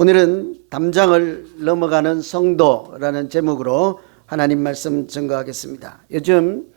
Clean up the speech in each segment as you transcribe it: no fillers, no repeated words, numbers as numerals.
오늘은 담장을 넘어가는 성도라는 제목으로 하나님 말씀 증거하겠습니다. 요즘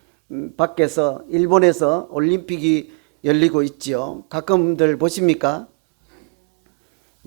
밖에서 일본에서 올림픽이 열리고 있지요. 가끔들 보십니까?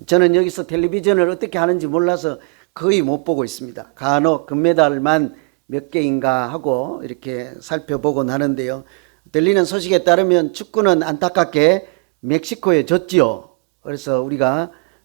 저는 여기서 텔레비전을 어떻게 하는지 몰라서 거의 못 보고 있습니다. 간혹 금메달만 몇 개인가 하고 이렇게 살펴보곤 하는데요. 들리는 소식에 따르면 축구는 안타깝게 멕시코에 졌지요. 그래서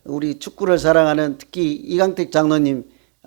우리 축구를 사랑하는 특히 이강택 장로님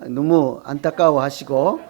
너무 안타까워하시고,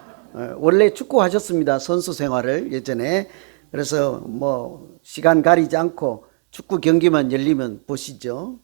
원래 축구 하셨습니다. 선수 생활을 예전에. 그래서 시간 가리지 않고 축구 경기만 열리면 보시죠.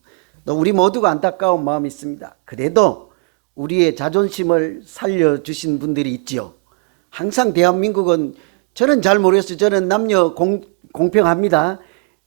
또 우리 모두가 안타까운 마음이 있습니다. 그래도 우리의 자존심을 살려주신 분들이 있지요. 항상 대한민국은, 저는 잘 모르겠어요. 저는 남녀 공평합니다.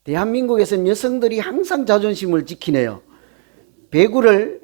대한민국에서는 여성들이 항상 자존심을 지키네요. 배구를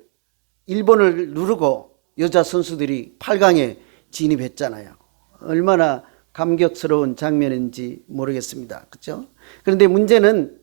일본을 누르고 여자 선수들이 8강에 진입했잖아요. 얼마나 감격스러운 장면인지 모르겠습니다. 그렇죠? 그런데 문제는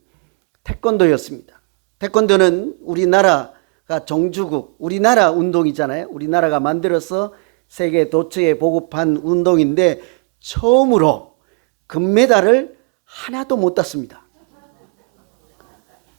태권도였습니다. 태권도는 우리나라가 종주국, 우리나라 운동이잖아요. 우리나라가 만들어서 세계 도처에 보급한 운동인데 처음으로 금메달을 하나도 못 땄습니다.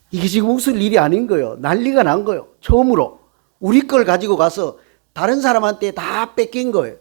이게 지금 웃을 일이 아닌 거예요. 난리가 난 거예요. 처음으로 우리 걸 가지고 가서 다른 사람한테 다 뺏긴 거예요.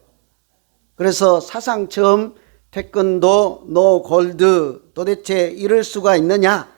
그래서 사상 처음 태권도 노 골드, 도대체 이럴 수가 있느냐,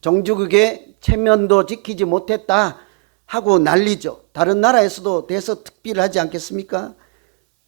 종주국의 체면도 지키지 못했다 하고 난리죠. 다른 나라에서도 대서특필하지 않겠습니까?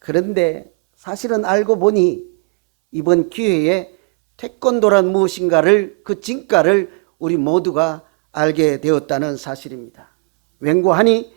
그런데 사실은 알고 보니 이번 기회에 태권도란 무엇인가를, 그 진가를 우리 모두가 알게 되었다는 사실입니다. 왠고하니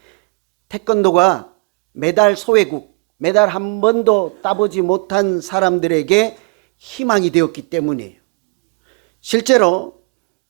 태권도가 메달 소외국, 메달 한 번도 따보지 못한 사람들에게 희망이 되었기 때문이에요. 실제로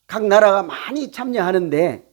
각 나라가 많이 참여하는데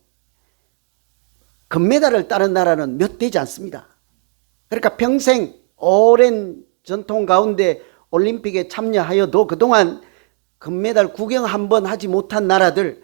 금메달을 따는 나라는 몇 되지 않습니다. 그러니까 평생 오랜 전통 가운데 올림픽에 참여하여도 그동안 금메달 구경 한 번 하지 못한 나라들,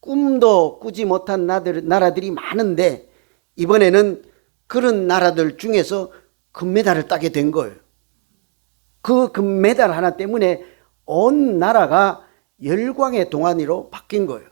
꿈도 꾸지 못한 나라들이 많은데 이번에는 그런 나라들 중에서 금메달을 따게 된 거예요. 그 금메달 하나 때문에 온 나라가 열광의 동안으로 바뀐 거예요.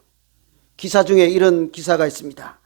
기사 중에 이런 기사가 있습니다.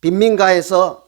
빈민가에서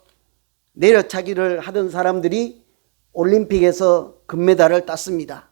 내려차기를 하던 사람들이 올림픽에서 금메달을 땄습니다.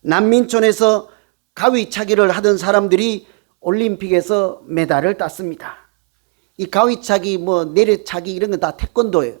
난민촌에서 가위차기를 하던 사람들이 올림픽에서 메달을 땄습니다. 이 가위차기, 내려차기 이런 건 다 태권도예요.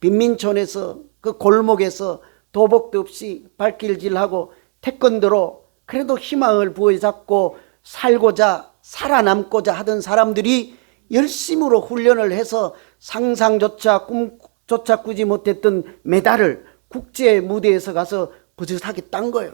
빈민촌에서 그 골목에서 도복도 없이 발길질하고 태권도로 그래도 희망을 부여잡고 살고자, 살아남고자 하던 사람들이 열심으로 훈련을 해서 상상조차 꿈조차 꾸지 못했던 메달을 국제 무대에서 가서 버젓하게 딴 거예요.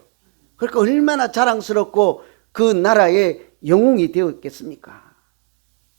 그러니까 얼마나 자랑스럽고 그 나라의 영웅이 되었겠습니까?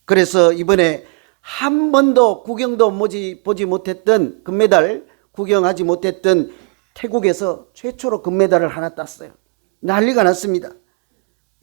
그래서 이번에 한 번도 구경도 보지 못했던, 금메달 구경하지 못했던 태국에서 최초로 금메달을 하나 땄어요. 난리가 났습니다.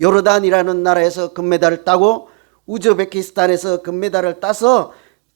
요르단이라는 나라에서 금메달을 따고 우즈베키스탄에서 금메달을 따서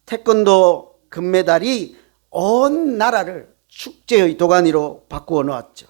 태권도 금메달이 온 나라를 축제의 도가니로 바꾸어 놓았죠.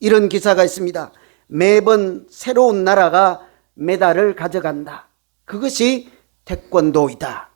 이런 기사가 있습니다. 매번 새로운 나라가 메달을 가져간다. 그것이 태권도이다.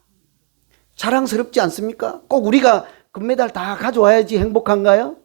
자랑스럽지 않습니까? 꼭 우리가 금메달 다 가져와야지 행복한가요?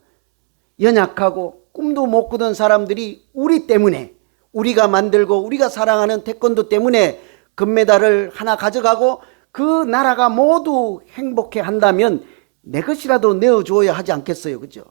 연약하고 꿈도 못 꾸던 사람들이 우리 때문에, 우리가 만들고 우리가 사랑하는 태권도 때문에 금메달을 하나 가져가고 그 나라가 모두 행복해 한다면 내 것이라도 내어줘야 하지 않겠어요? 그죠?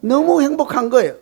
너무 행복한 거예요.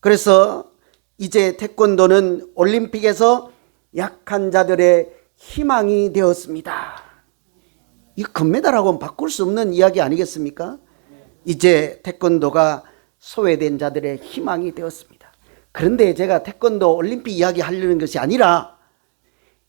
그래서 이제 태권도는 올림픽에서 약한 자들의 희망이 되었습니다. 이 금메달하고는 바꿀 수 없는 이야기 아니겠습니까? 이제 태권도가 소외된 자들의 희망이 되었습니다. 그런데 제가 태권도 올림픽 이야기 하려는 것이 아니라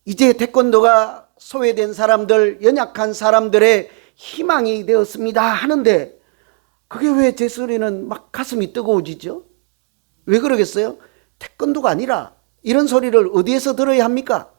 이제 태권도가 소외된 사람들, 연약한 사람들의 희망이 되었습니다 하는데 그게 왜 제 소리는 막 가슴이 뜨거워지죠? 왜 그러겠어요? 태권도가 아니라 이런 소리를 어디에서 들어야 합니까?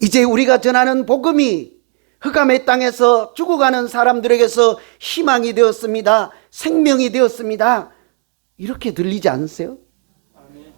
이제 우리가 전하는 복음이 흑암의 땅에서 죽어가는 사람들에게서 희망이 되었습니다. 생명이 되었습니다. 이렇게 들리지 않으세요?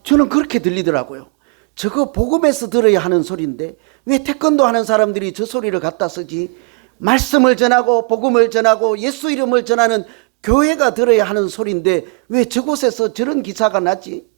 저는 그렇게 들리더라고요. 저거 복음에서 들어야 하는 소리인데 왜 태권도 하는 사람들이 저 소리를 갖다 쓰지? 말씀을 전하고 복음을 전하고 예수 이름을 전하는 교회가 들어야 하는 소리인데 왜 저곳에서 저런 기사가 나지?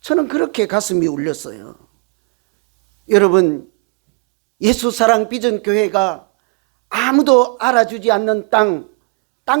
저는 그렇게 가슴이 울렸어요. 여러분, 예수 사랑 비전 교회가 아무도 알아주지 않는 땅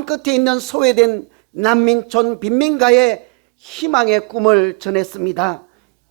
끝에 있는 소외된 난민촌 빈민가에 희망의 꿈을 전했습니다.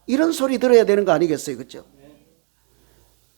이런 소리 들어야 되는 거 아니겠어요? 그렇죠?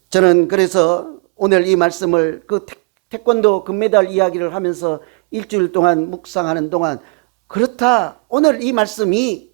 저는 그래서 오늘 이 말씀을 그 태권도 금메달 이야기를 하면서 일주일 동안 묵상하는 동안 그렇다, 오늘 이 말씀이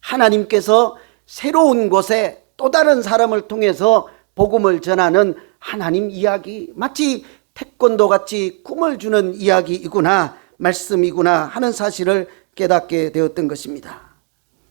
하나님께서 새로운 곳에 또 다른 사람을 통해서 복음을 전하는 하나님 이야기, 마치 태권도 같이 꿈을 주는 이야기이구나, 말씀이구나 하는 사실을 깨닫게 되었던 것입니다.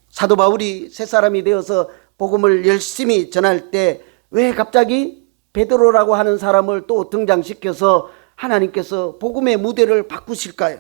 사도 바울이 새 사람이 되어서 복음을 열심히 전할 때 왜 갑자기 베드로라고 하는 사람을 또 등장시켜서 하나님께서 복음의 무대를 바꾸실까요?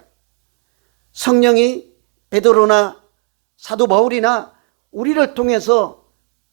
성령이 베드로나 사도 바울이나 우리를 통해서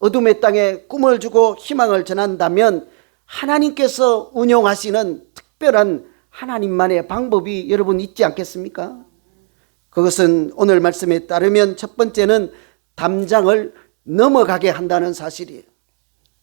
어둠의 땅에 꿈을 주고 희망을 전한다면 하나님께서 운용하시는 특별한 하나님만의 방법이 여러분 있지 않겠습니까? 그것은 오늘 말씀에 따르면 첫 번째는 담장을 넘어가게 한다는 사실이에요.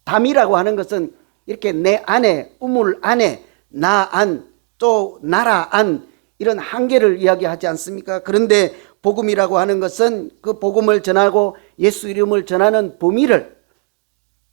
담이라고 하는 것은 이렇게 내 안에, 우물 안에, 나 안, 또 나라 안, 이런 한계를 이야기하지 않습니까? 그런데 복음이라고 하는 것은 그 복음을 전하고 예수 이름을 전하는 범위를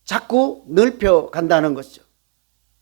자꾸 넓혀 간다는 것이죠.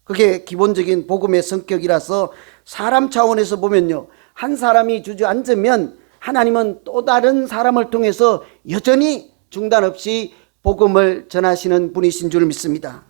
그게 기본적인 복음의 성격이라서 사람 차원에서 보면요, 한 사람이 주저앉으면 하나님은 또 다른 사람을 통해서 여전히 중단 없이 복음을 전하시는 분이신 줄 믿습니다.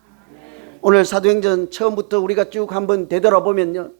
오늘 사도행전 처음부터 우리가 쭉 한번 되돌아보면요,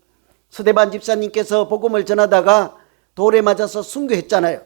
스데반 집사님께서 복음을 전하다가 돌에 맞아서 순교했잖아요.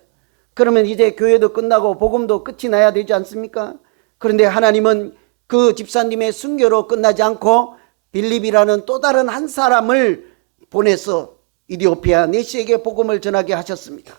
그러면 이제 교회도 끝나고 복음도 끝이 나야 되지 않습니까? 그런데 하나님은 그 집사님의 순교로 끝나지 않고 빌립이라는 또 다른 한 사람을 보내서 이디오피아 내시에게 복음을 전하게 하셨습니다.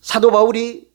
사도 바울이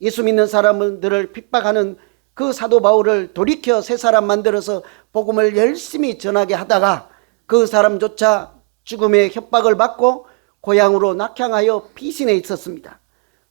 예수 믿는 사람들을 핍박하는 그 사도 바울을 돌이켜 새 사람 만들어서 복음을 열심히 전하게 하다가 그 사람조차 죽음의 협박을 받고 고향으로 낙향하여 피신해 있었습니다.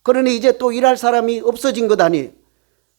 그러니 이제 또 일할 사람이 없어진 것 아니에요.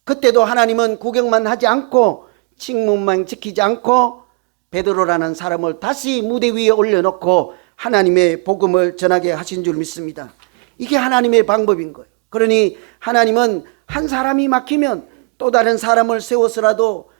그때도 하나님은 구경만 하지 않고 칙문만 지키지 않고 베드로라는 사람을 다시 무대 위에 올려놓고 하나님의 복음을 전하게 하신 줄 믿습니다. 이게 하나님의 방법인 거예요. 그러니 하나님은 한 사람이 막히면 또 다른 사람을 세워서라도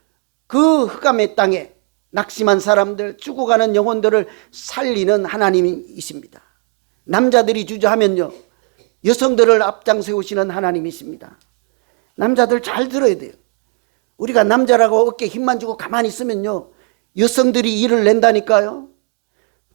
그 흑암의 땅에 낙심한 사람들, 죽어가는 영혼들을 살리는 하나님이십니다. 남자들이 주저하면요, 여성들을 앞장 세우시는 하나님이십니다. 남자들 잘 들어야 돼요. 우리가 남자라고 어깨에 힘만 주고 가만히 있으면요, 여성들이 일을 낸다니까요.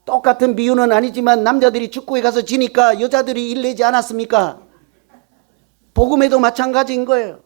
똑같은 비유는 아니지만 남자들이 축구에 가서 지니까 여자들이 일 내지 않았습니까? 복음에도 마찬가지인 거예요.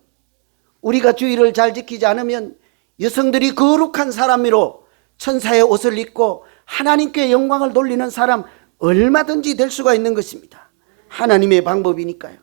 우리가 주의를 잘 지키지 않으면 여성들이 거룩한 사람으로 천사의 옷을 입고 하나님께 영광을 돌리는 사람 얼마든지 될 수가 있는 것입니다. 하나님의 방법이니까요.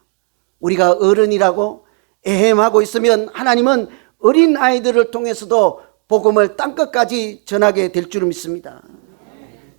우리가 어른이라고 애헴하고 있으면 하나님은 어린 아이들을 통해서도 복음을 땅끝까지 전하게 될 줄 믿습니다.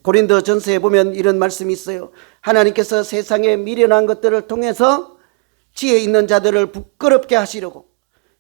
고린도 전서에 보면 이런 말씀이 있어요. 하나님께서 세상에 미련한 것들을 통해서 지혜 있는 자들을 부끄럽게 하시려고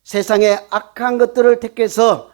세상에 악한 것들을 택해서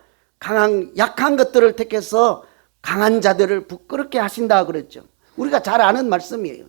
약한 것들을 택해서 강한 자들을 부끄럽게 하신다 그랬죠. 우리가 잘 아는 말씀이에요.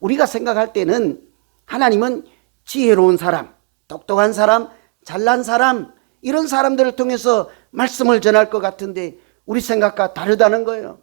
우리가 생각할 때는 하나님은 지혜로운 사람, 똑똑한 사람, 잘난 사람, 이런 사람들을 통해서 말씀을 전할 것 같은데 우리 생각과 다르다는 거예요.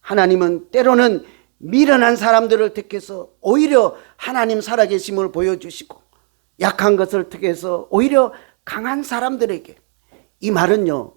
하나님은 때로는 미련한 사람들을 택해서 오히려 하나님 살아계심을 보여주시고 약한 것을 택해서 오히려 강한 사람들에게, 이 말은요,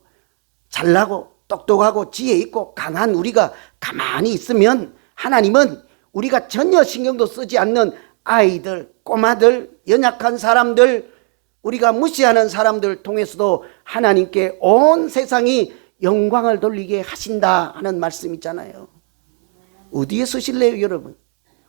잘나고 똑똑하고 지혜 있고 강한 우리가 가만히 있으면 하나님은 우리가 전혀 신경도 쓰지 않는 아이들, 꼬마들, 연약한 사람들, 우리가 무시하는 사람들 통해서도 하나님께 온 세상이 영광을 돌리게 하신다 하는 말씀 있잖아요. 어디에 쓰실래요, 여러분?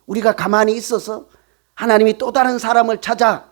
우리가 가만히 있어서 하나님이 또 다른 사람을 찾아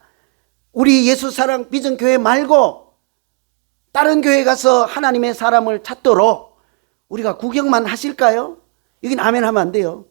우리 예수사랑 비전교회 말고 다른 교회 가서 하나님의 사람을 찾도록 우리가 구경만 하실까요? 여긴 아멘 하면 안 돼요.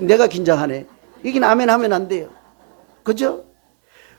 내가 긴장하네. 여긴 아멘 하면 안 돼요. 그죠?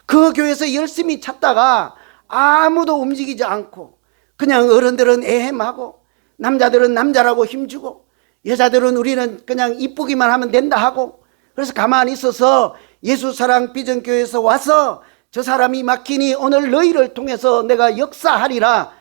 그 교회에서 열심히 찾다가 아무도 움직이지 않고 그냥 어른들은 애헴하고 남자들은 남자라고 힘주고 여자들은 우리는 그냥 이쁘기만 하면 된다 하고 그래서 가만히 있어서 예수사랑 비전교회에서 와서 저 사람이 막히니 오늘 너희를 통해서 내가 역사하리라.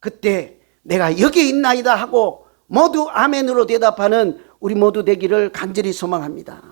그때 내가 여기 있나이다 하고 모두 아멘으로 대답하는 우리 모두 되기를 간절히 소망합니다.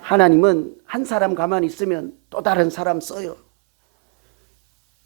하나님은 한 사람 가만히 있으면 또 다른 사람 써요.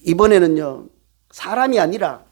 이번에는요, 사람이 아니라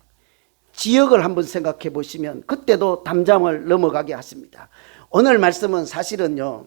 지역을 한번 생각해 보시면 그때도 담장을 넘어가게 하십니다. 오늘 말씀은 사실은요,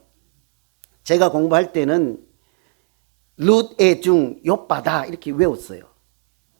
제가 공부할 때는 룻의 중 욥바다 이렇게 외웠어요.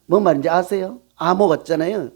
뭔 말인지 아세요? 아모 같잖아요.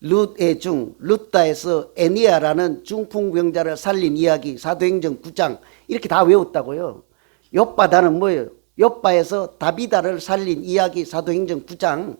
룻의 중, 룻다에서 애니아라는 중풍병자를 살린 이야기 사도행전 9장 이렇게 다 외웠다고요. 욥바다는 뭐예요? 욥바에서 다비다를 살린 이야기 사도행전 9장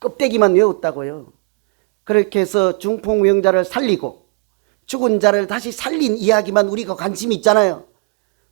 껍데기만 외웠다고요. 그렇게 해서 중풍병자를 살리고 죽은 자를 다시 살린 이야기만 우리가 관심이 있잖아요.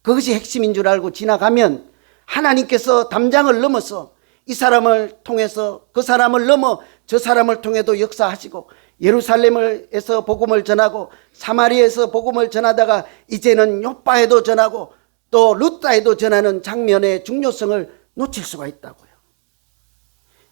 그것이 핵심인 줄 알고 지나가면 하나님께서 담장을 넘어서 이 사람을 통해서 그 사람을 넘어 저 사람을 통해도 역사하시고 예루살렘에서 복음을 전하고 사마리아에서 복음을 전하다가 이제는 욥바에도 전하고 또 룻다에도 전하는 장면의 중요성을 놓칠 수가 있다고요.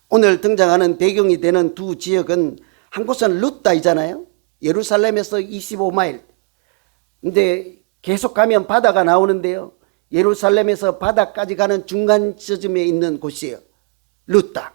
오늘 등장하는 배경이 되는 두 지역은 한 곳은 룻다이잖아요. 예루살렘에서 25마일. 근데 계속 가면 바다가 나오는데요. 예루살렘에서 바다까지 가는 중간 지점에 있는 곳이에요. 룻다.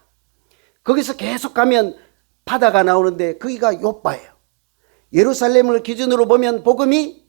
거기서 계속 가면 바다가 나오는데 거기가 욥바예요. 예루살렘을 기준으로 보면 복음이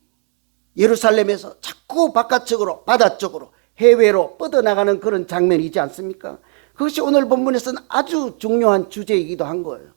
예루살렘에서 자꾸 바깥쪽으로 바다 쪽으로 해외로 뻗어나가는 그런 장면이지 않습니까? 그것이 오늘 본문에서는 아주 중요한 주제이기도 한 거예요.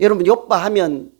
여러분 욥바 하면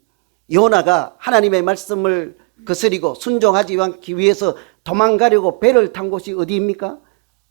요나가 하나님의 말씀을 거스리고 순종하지 않기 위해서 도망가려고 배를 탄 곳이 어디입니까?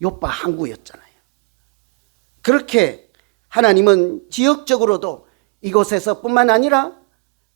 욥바 항구였잖아요. 그렇게 하나님은 지역적으로도 이곳에서 뿐만 아니라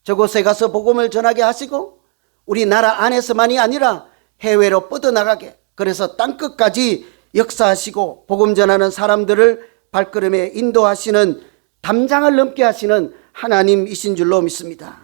저곳에 가서 복음을 전하게 하시고 우리나라 안에서만이 아니라 해외로 뻗어나가게 그래서 땅끝까지 역사하시고 복음 전하는 사람들을 발걸음에 인도하시는 담장을 넘게 하시는 하나님이신 줄로 믿습니다.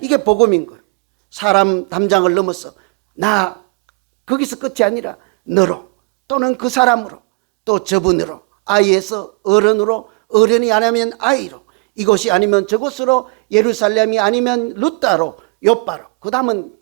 이게 복음인 거예요. 사람 담장을 넘어서 나 거기서 끝이 아니라 너로 또는 그 사람으로 또 저분으로 아이에서 어른으로 어른이 아니면 아이로 이곳이 아니면 저곳으로 예루살렘이 아니면 룻다로 욥바로 그 다음은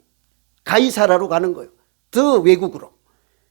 가이사라로 가는 거예요. 더 외국으로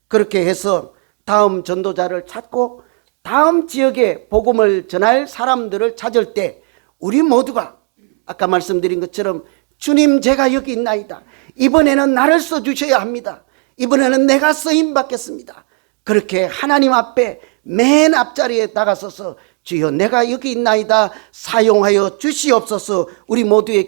그렇게 해서 다음 전도자를 찾고 다음 지역에 복음을 전할 사람들을 찾을 때 우리 모두가 아까 말씀드린 것처럼 주님 제가 여기 있나이다. 이번에는 나를 써주셔야 합니다. 이번에는 내가 쓰임 받겠습니다. 그렇게 하나님 앞에 맨 앞자리에 나가서서 주여 내가 여기 있나이다 사용하여 주시옵소서 우리 모두의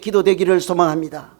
기도 되기를 소망합니다.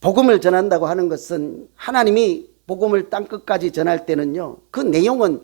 복음을 전한다고 하는 것은 하나님이 복음을 땅끝까지 전할 때는요 그 내용은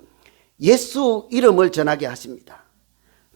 예수 이름을 전하게 하십니다.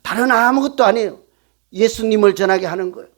다른 아무것도 아니에요. 예수님을 전하게 하는 거예요.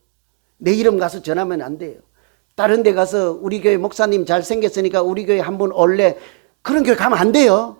내 이름 가서 전하면 안 돼요. 다른 데 가서 우리 교회 목사님 잘생겼으니까 우리 교회 한번 올래 그런 교회 가면 안 돼요.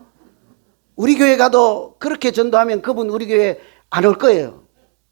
우리 교회 가도 그렇게 전도하면 그분 우리 교회 안 올 거예요.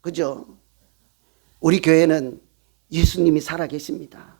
그죠? 우리 교회는 예수님이 살아계십니다.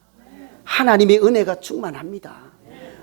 하나님의 은혜가 충만합니다.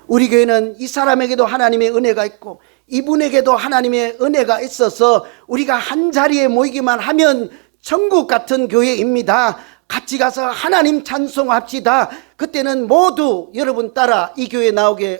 우리 교회는 이 사람에게도 하나님의 은혜가 있고 이분에게도 하나님의 은혜가 있어서 우리가 한 자리에 모이기만 하면 천국 같은 교회입니다. 같이 가서 하나님 찬송합시다. 그때는 모두 여러분 따라 이 교회에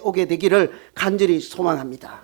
오게 되기를 간절히 소망합니다.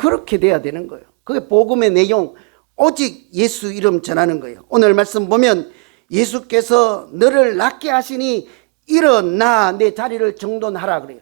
그렇게 돼야 되는 거예요. 그게 복음의 내용 오직 예수 이름 전하는 거예요. 오늘 말씀 보면 예수께서 너를 낫게 하시니 일어나 내 자리를 정돈하라 그래요.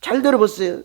잘 들어보세요.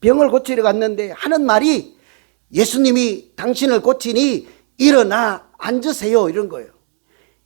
병을 고치러 갔는데 하는 말이 예수님이 당신을 고치니 일어나 앉으세요 이런 거예요.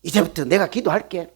이제부터 내가 기도할게.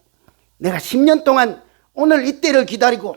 내가 10년 동안 오늘 이때를 기다리고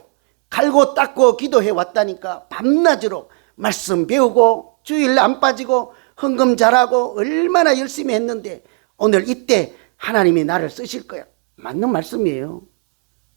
갈고 닦고 기도해 왔다니까 밤낮으로 말씀 배우고 주일 안 빠지고 헌금 잘하고 얼마나 열심히 했는데 오늘 이때 하나님이 나를 쓰실 거야. 맞는 말씀이에요.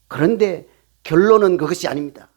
그런데 결론은 그것이 아닙니다.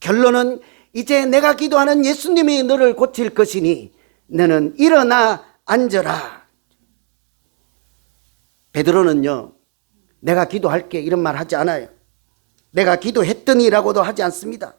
결론은 이제 내가 기도하는 예수님이 너를 고칠 것이니 너는 일어나 앉아라. 베드로는요, 내가 기도할게 이런 말 하지 않아요. 내가 기도했더니라고도 하지 않습니다.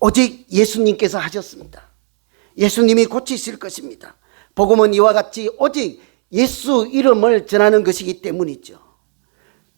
오직 예수님께서 하셨습니다. 예수님이 고치실 것입니다. 복음은 이와 같이 오직 예수 이름을 전하는 것이기 때문이죠.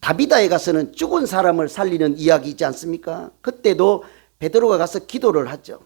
다비다에 가서는 죽은 사람을 살리는 이야기이지 않습니까? 그때도 베드로가 가서 기도를 하죠.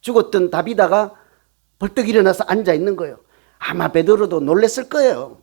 죽었던 다비다가 벌떡 일어나서 앉아 있는 거예요. 아마 베드로도 놀랬을 거예요.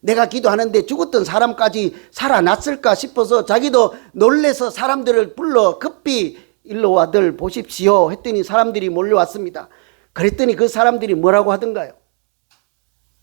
내가 기도하는데 죽었던 사람까지 살아났을까 싶어서 자기도 놀래서 사람들을 불러 급히 일로 와들 보십시오 했더니 사람들이 몰려왔습니다. 그랬더니 그 사람들이 뭐라고 하던가요?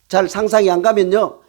잘 상상이 안 가면요,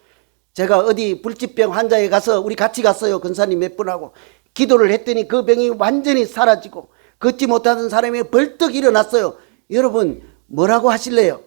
제가 어디 불치병 환자에 가서 우리 같이 갔어요. 근사님 몇 분하고 기도를 했더니 그 병이 완전히 사라지고 걷지 못하던 사람이 벌떡 일어났어요. 여러분 뭐라고 하실래요?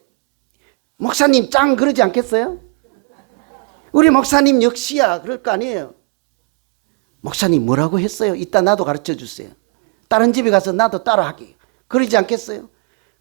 목사님 짱 그러지 않겠어요? 우리 목사님 역시야 그럴 거 아니에요. 목사님 뭐라고 했어요? 이따 나도 가르쳐 주세요. 다른 집에 가서 나도 따라하게. 그러지 않겠어요?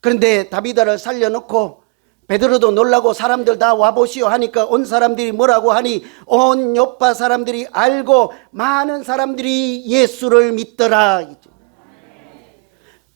그런데 다비다를 살려놓고 베드로도 놀라고 사람들 다 와보시오 하니까 온 사람들이 뭐라고 하니 온 요파 사람들이 알고 많은 사람들이 예수를 믿더라.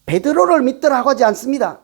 베드로를 믿더라고 하지 않습니다.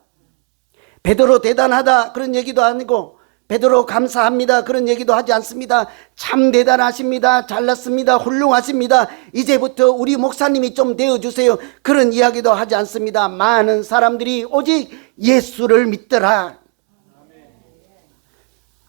베드로 대단하다 그런 얘기도 아니고 베드로 감사합니다 그런 얘기도 하지 않습니다. 참 대단하십니다. 잘났습니다. 훌륭하십니다. 이제부터 우리 목사님이 좀 되어주세요 그런 이야기도 하지 않습니다. 많은 사람들이 오직 예수를 믿더라.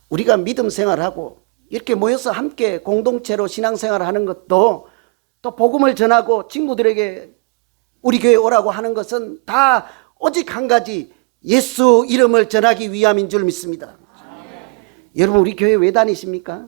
우리가 믿음 생활하고 이렇게 모여서 함께 공동체로 신앙생활하는 것도 또 복음을 전하고 친구들에게 우리 교회 오라고 하는 것은 다 오직 한 가지 예수 이름을 전하기 위함인 줄 믿습니다. 여러분 우리 교회 왜 다니십니까?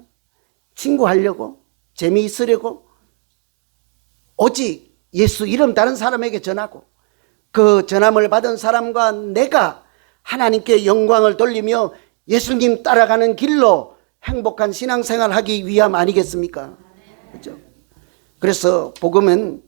친구하려고? 재미있으려고? 오직 예수 이름 다른 사람에게 전하고 그 전함을 받은 사람과 내가 하나님께 영광을 돌리며 예수님 따라가는 길로 행복한 신앙생활 하기 위함 아니겠습니까? 그렇죠? 그래서 복음은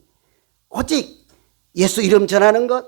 오직 예수 이름 전하는 것,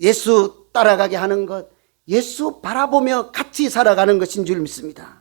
예수 따라가게 하는 것, 예수 바라보며 같이 살아가는 것인 줄 믿습니다.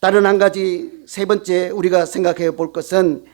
다른 한 가지 세 번째 우리가 생각해 볼 것은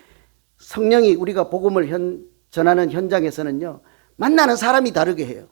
성령이 우리가 복음을 전하는 현장에서는요, 만나는 사람이 다르게 해요.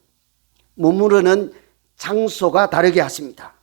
머무르는 장소가 다르게 하십니다.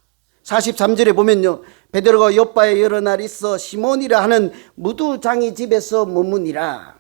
43절에 보면요, 베드로가 요빠에 여러 날 있어 시몬이라 하는 무두장이 집에서 머무니라.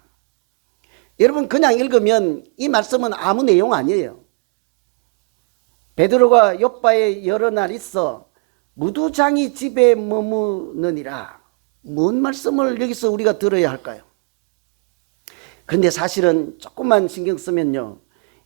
여러분 그냥 읽으면 이 말씀은 아무 내용 아니에요. 베드로가 요빠에 여러 날 있어 무두장이 집에 머무느니라. 뭔 말씀을 여기서 우리가 들어야 할까요? 그런데 사실은 조금만 신경 쓰면요,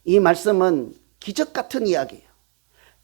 이 말씀은 기적 같은 이야기예요.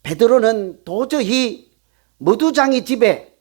베드로는 도저히 무두장이 집에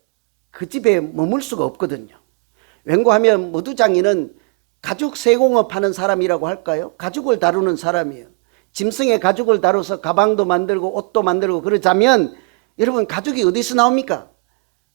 그 집에 머물 수가 없거든요. 왠고하면 무두장이는 가죽 세공업 하는 사람이라고 할까요? 가죽을 다루는 사람이에요. 짐승의 가죽을 다뤄서 가방도 만들고 옷도 만들고 그러자면 여러분 가죽이 어디서 나옵니까?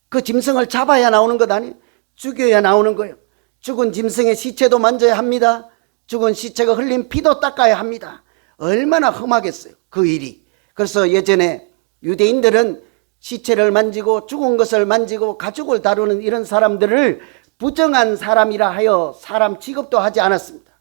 그 짐승을 잡아야 나오는 것 아니에요? 죽여야 나오는 거예요. 죽은 짐승의 시체도 만져야 합니다. 죽은 시체가 흘린 피도 닦아야 합니다. 얼마나 험하겠어요 그 일이. 그래서 예전에 유대인들은 시체를 만지고 죽은 것을 만지고 가죽을 다루는 이런 사람들을 부정한 사람이라 하여 사람 취급도 하지 않았습니다.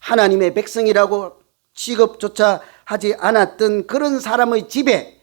하나님의 백성이라고 취급조차 하지 않았던 그런 사람의 집에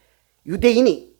유대인이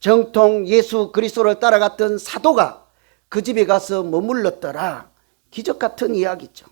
정통 예수 그리스도를 따라갔던 사도가 그 집에 가서 머물렀더라. 기적 같은 이야기죠.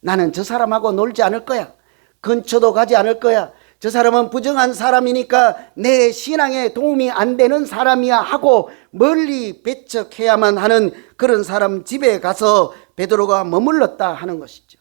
나는 저 사람하고 놀지 않을 거야. 근처도 가지 않을 거야. 저 사람은 부정한 사람이니까 내 신앙에 도움이 안 되는 사람이야 하고 멀리 배척해야만 하는 그런 사람 집에 가서 베드로가 머물렀다 하는 것이죠.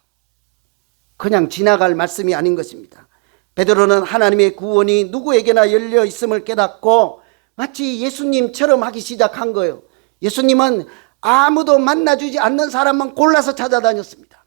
그냥 지나갈 말씀이 아닌 것입니다. 베드로는 하나님의 구원이 누구에게나 열려 있음을 깨닫고 마치 예수님처럼 하기 시작한 거예요. 예수님은 아무도 만나주지 않는 사람만 골라서 찾아다녔습니다.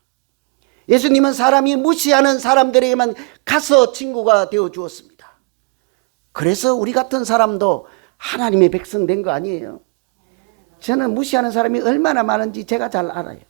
예수님은 사람이 무시하는 사람들에게만 가서 친구가 되어 주었습니다. 그래서 우리 같은 사람도 하나님의 백성 된 거 아니에요. 저는 무시하는 사람이 얼마나 많은지 제가 잘 알아요.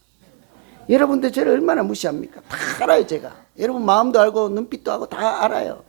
여러분들 저를 얼마나 무시합니까? 다 알아요. 제가 여러분 마음도 알고 눈빛도 하고 다 알아요.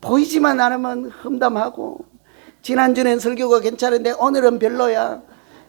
보이지만 않으면 험담하고, 지난주엔 설교가 괜찮은데 오늘은 별로야,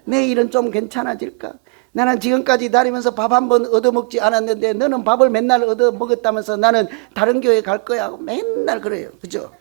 내일은 좀 괜찮아질까, 나는 지금까지 다니면서 밥 한 번 얻어먹지 않았는데 너는 밥을 맨날 얻어먹었다면서 나는 다른 교회 갈 거야 하고 맨날 그래요. 그죠?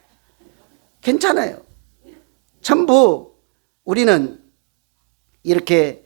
괜찮아요. 전부 우리는 이렇게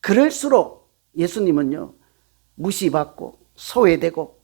그럴수록 예수님은요, 무시받고 소외되고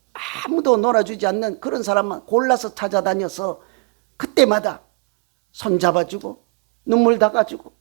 아무도 놀아주지 않는 그런 사람만 골라서 찾아다녀서 그때마다 손잡아주고 눈물 닦아주고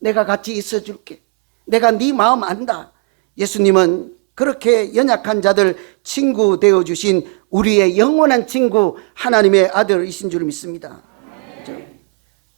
내가 같이 있어줄게, 내가 네 마음 안다. 예수님은 그렇게 연약한 자들 친구 되어주신 우리의 영원한 친구 하나님의 아들이신 줄 믿습니다.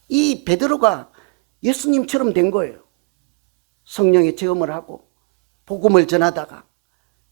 이 베드로가 예수님처럼 된 거예요. 성령의 체험을 하고 복음을 전하다가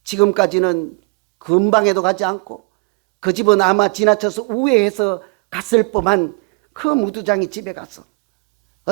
지금까지는 근방에도 가지 않고 그 집은 아마 지나쳐서 우회해서 갔을 법한 그 무두장이 집에 가서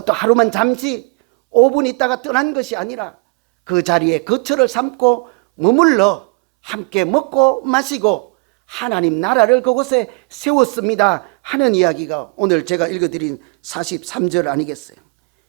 또 하루만 잠시 5분 있다가 떠난 것이 아니라 그 자리에 거처를 삼고 머물러 함께 먹고 마시고 하나님 나라를 그곳에 세웠습니다 하는 이야기가 오늘 제가 읽어드린 43절 아니겠어요?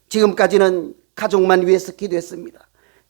지금까지는 가족만 위해서 기도했습니다.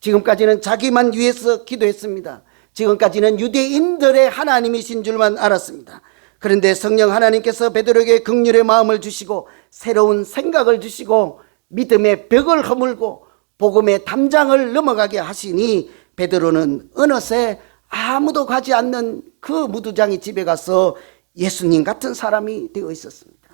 지금까지는 자기만 위해서 기도했습니다. 지금까지는 유대인들의 하나님이신 줄만 알았습니다. 그런데 성령 하나님께서 베드로에게 긍휼의 마음을 주시고 새로운 생각을 주시고 믿음의 벽을 허물고 복음의 담장을 넘어가게 하시니 베드로는 어느새 아무도 가지 않는 그 무두장이 집에 가서 예수님 같은 사람이 되어 있었습니다.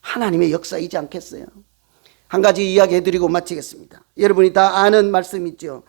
하나님의 역사이지 않겠어요? 한 가지 이야기 해드리고 마치겠습니다. 여러분이 다 아는 말씀이죠.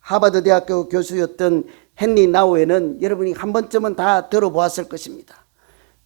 하버드 대학교 교수였던 헨리 나우에는 여러분이 한 번쯤은 다 들어보았을 것입니다.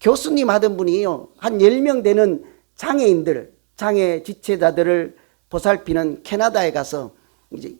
교수님 하던 분이요, 한 10명 되는 장애인들, 장애 지체자들을 보살피는 캐나다에 가서 이제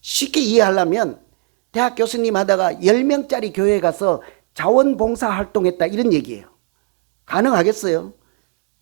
쉽게 이해하려면 대학 교수님 하다가 10명짜리 교회에 가서 자원봉사 활동했다 이런 얘기예요. 가능하겠어요?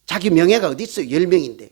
자기 명예가 어디 있어요? 10명인데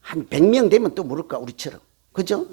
한 100명 되면 또 모를까 우리처럼. 그죠?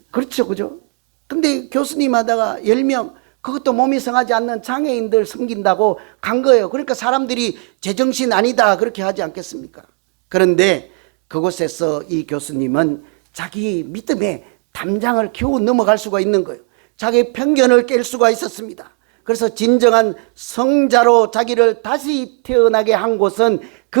그렇죠. 그죠? 근데 교수님 하다가 10명, 그것도 몸이 성하지 않는 장애인들 섬긴다고 간 거예요. 그러니까 사람들이 제정신 아니다 그렇게 하지 않겠습니까? 그런데 그곳에서 이 교수님은 자기 믿음의 담장을 겨우 넘어갈 수가 있는 거예요. 자기 편견을 깰 수가 있었습니다. 그래서 진정한 성자로 자기를 다시 태어나게 한 곳은 그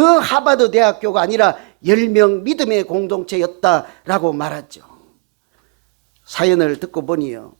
하버드 대학교가 아니라 10명 믿음의 공동체였다라고 말하죠. 사연을 듣고 보니요,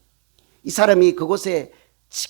이 사람이 그곳에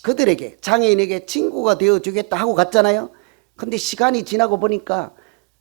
그들에게, 장애인에게 친구가 되어주겠다 하고 갔잖아요. 근데 시간이 지나고 보니까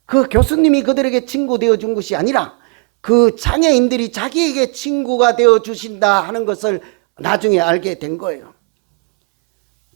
그 교수님이 그들에게 친구 되어준 것이 아니라 그 장애인들이 자기에게 친구가 되어주신다 하는 것을 나중에 알게 된 거예요.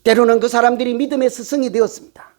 때로는 그 사람들이 믿음의 스승이 되었습니다.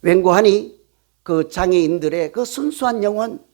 웬고하니 그 장애인들의 그 순수한 영혼,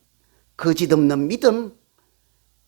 거짓없는 믿음,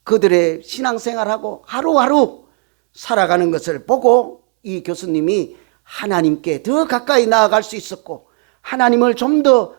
그들의 신앙생활하고 하루하루 살아가는 것을 보고 이 교수님이 하나님께 더 가까이 나아갈 수 있었고 하나님을 좀 더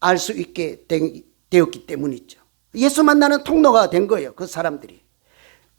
알 수 있게 되었기 때문이죠. 예수 만나는 통로가 된 거예요. 그 사람들이.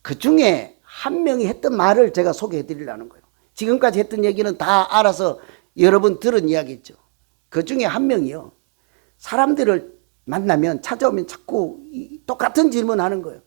그 중에 한 명이 했던 말을 제가 소개해 드리려는 거예요. 지금까지 했던 얘기는 다 알아서 여러분 들은 이야기죠. 그 중에 한 명이요, 사람들을 만나면 찾아오면 자꾸 똑같은 질문하는 거예요.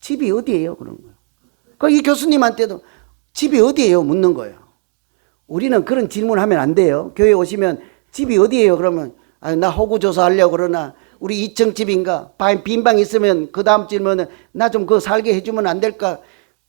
집이 어디예요? 그런 거예요. 이 교수님한테도 집이 어디예요? 묻는 거예요. 우리는 그런 질문하면 안 돼요. 교회 오시면 집이 어디예요? 그러면 나 호구조사 하려고 그러나 우리 2층 집인가? 빈 방 있으면 그 다음 질문은 나 좀 그거 살게 해주면 안 될까?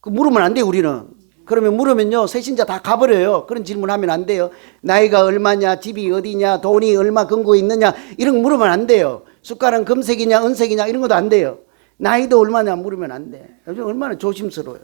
물으면 안 돼요. 우리는. 그러면 물으면요 새신자 다 가버려요. 그런 질문하면 안 돼요. 나이가 얼마냐, 집이 어디냐, 돈이 얼마 근거에 있느냐 이런 거 물으면 안 돼요. 숟가락 금색이냐 은색이냐 이런 것도 안 돼요. 나이도 얼마냐 물으면 안 돼. 얼마나 조심스러워요.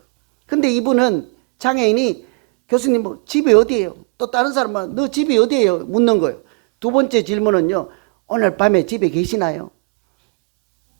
근데 이분은 장애인이 교수님 뭐 집이 어디예요? 또 다른 사람은 너 집이 어디예요? 묻는 거예요. 두 번째 질문은요, 오늘 밤에 집에 계시나요?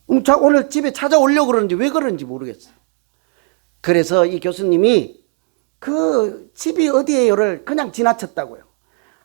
오늘 집에 찾아오려고 그러는지 왜 그러는지 모르겠어요. 그래서 이 교수님이 그 집이 어디에요를 그냥 지나쳤다고요.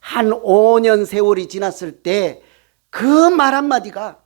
한 5년 세월이 지났을 때 그 말 한마디가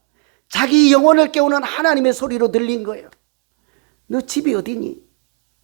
자기 영혼을 깨우는 하나님의 소리로 들린 거예요. 너 집이 어디니?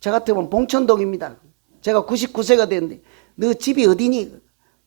저 같으면 봉천동입니다. 제가 99세가 됐는데 너 집이 어디니?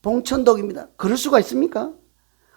봉천동입니다. 그럴 수가 있습니까?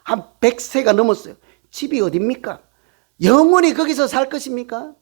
한 100세가 넘었어요. 집이 어딥니까? 영원히 거기서 살 것입니까?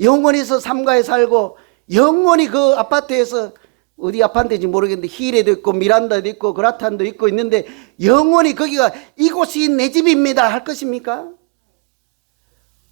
영원히서 삼가에 살고 영원히 그 아파트에서 어디 아파트인지 모르겠는데 힐에도 있고 미란다도 있고 그라탄도 있고 있는데 영원히 거기가 이곳이 내 집입니다 할 것입니까?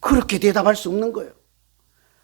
그렇게 대답할 수 없는 거예요.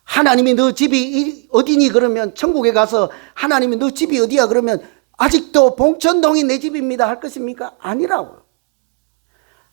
하나님이 너 집이 어디니 그러면 천국에 가서 하나님이 너 집이 어디야 그러면 아직도 봉천동이 내 집입니다 할 것입니까? 아니라고요.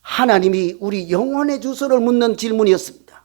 하나님이 우리 영혼의 주소를 묻는 질문이었습니다.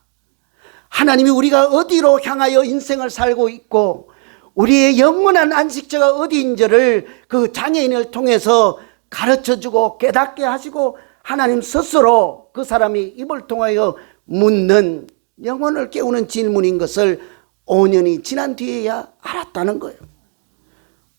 하나님이 우리가 어디로 향하여 인생을 살고 있고 우리의 영원한 안식처가 어디인지를 그 장애인을 통해서 가르쳐주고 깨닫게 하시고 하나님 스스로 그 사람이 입을 통하여 묻는 영혼을 깨우는 질문인 것을 5년이 지난 뒤에야 알았다는 거예요.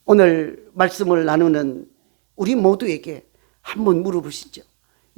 오늘 말씀을 나누는 우리 모두에게 한번 물어보시죠.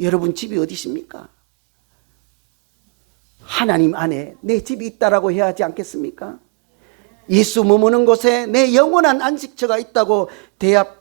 여러분 집이 어디십니까? 하나님 안에 내 집이 있다라고 해야 하지 않겠습니까? 예수 머무는 곳에 내 영원한 안식처가 있다고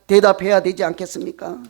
대답해야 되지 않겠습니까?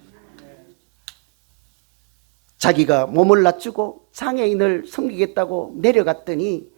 자기가 몸을 낮추고 장애인을 섬기겠다고 내려갔더니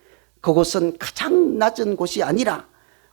그곳은 가장 낮은 곳이 아니라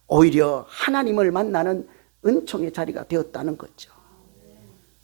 오히려 하나님을 만나는 은총의 자리가 되었다는 거죠.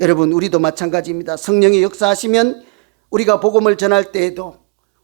여러분 우리도 마찬가지입니다. 성령이 역사하시면 우리가 복음을 전할 때에도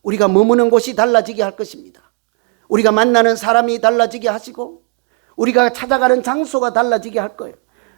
우리가 머무는 곳이 달라지게 할 것입니다. 우리가 만나는 사람이 달라지게 하시고 우리가 찾아가는 장소가 달라지게 할 거예요.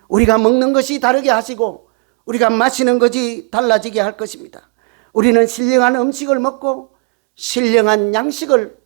우리가 먹는 것이 다르게 하시고 우리가 마시는 것이 달라지게 할 것입니다. 우리는 신령한 음식을 먹고 신령한 양식을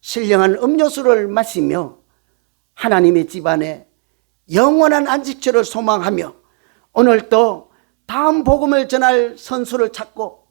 신령한 음료수를 마시며 하나님의 집 안에 영원한 안식처를 소망하며 오늘도 다음 복음을 전할 선수를 찾고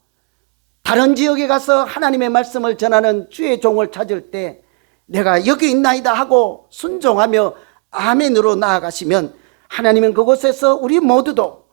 다른 지역에 가서 하나님의 말씀을 전하는 주의 종을 찾을 때 내가 여기 있나이다 하고 순종하며 아멘으로 나아가시면 하나님은 그곳에서 우리 모두도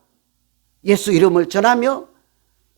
예수 이름을 전하며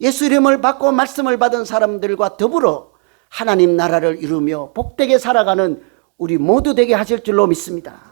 예수 이름을 받고 말씀을 받은 사람들과 더불어 하나님 나라를 이루며 복되게 살아가는 우리 모두 되게 하실 줄로 믿습니다.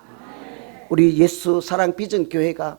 우리 예수 사랑 비전 교회가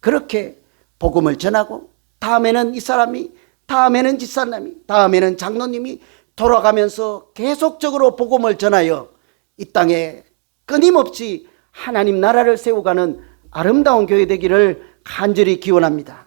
그렇게 복음을 전하고 다음에는 이 사람이 다음에는 집사람이 다음에는 장로님이 돌아가면서 계속적으로 복음을 전하여 이 땅에 끊임없이 하나님 나라를 세워가는 아름다운 교회 되기를 간절히 기원합니다.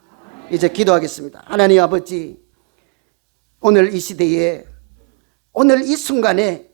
이제 기도하겠습니다. 하나님 아버지, 오늘 이 시대에 오늘 이 순간에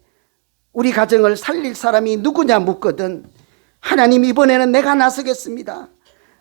우리 가정을 살릴 사람이 누구냐 묻거든 하나님 이번에는 내가 나서겠습니다.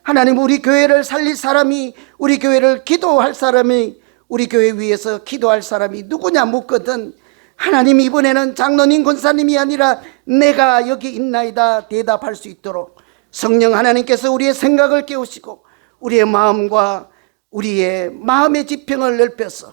하나님 우리 교회를 살릴 사람이 우리 교회를 기도할 사람이 우리 교회 위해서 기도할 사람이 누구냐 묻거든 하나님 이번에는 장로님 권사님이 아니라 내가 여기 있나이다 대답할 수 있도록 성령 하나님께서 우리의 생각을 깨우시고 우리의 마음과 우리의 마음의 지평을 넓혀서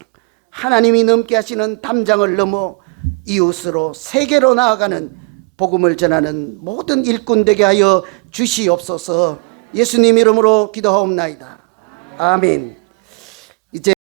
하나님이 넘게 하시는 담장을 넘어 이웃으로 세계로 나아가는 복음을 전하는 모든 일꾼 되게 하여 주시옵소서. 예수님 이름으로 기도하옵나이다. 아멘.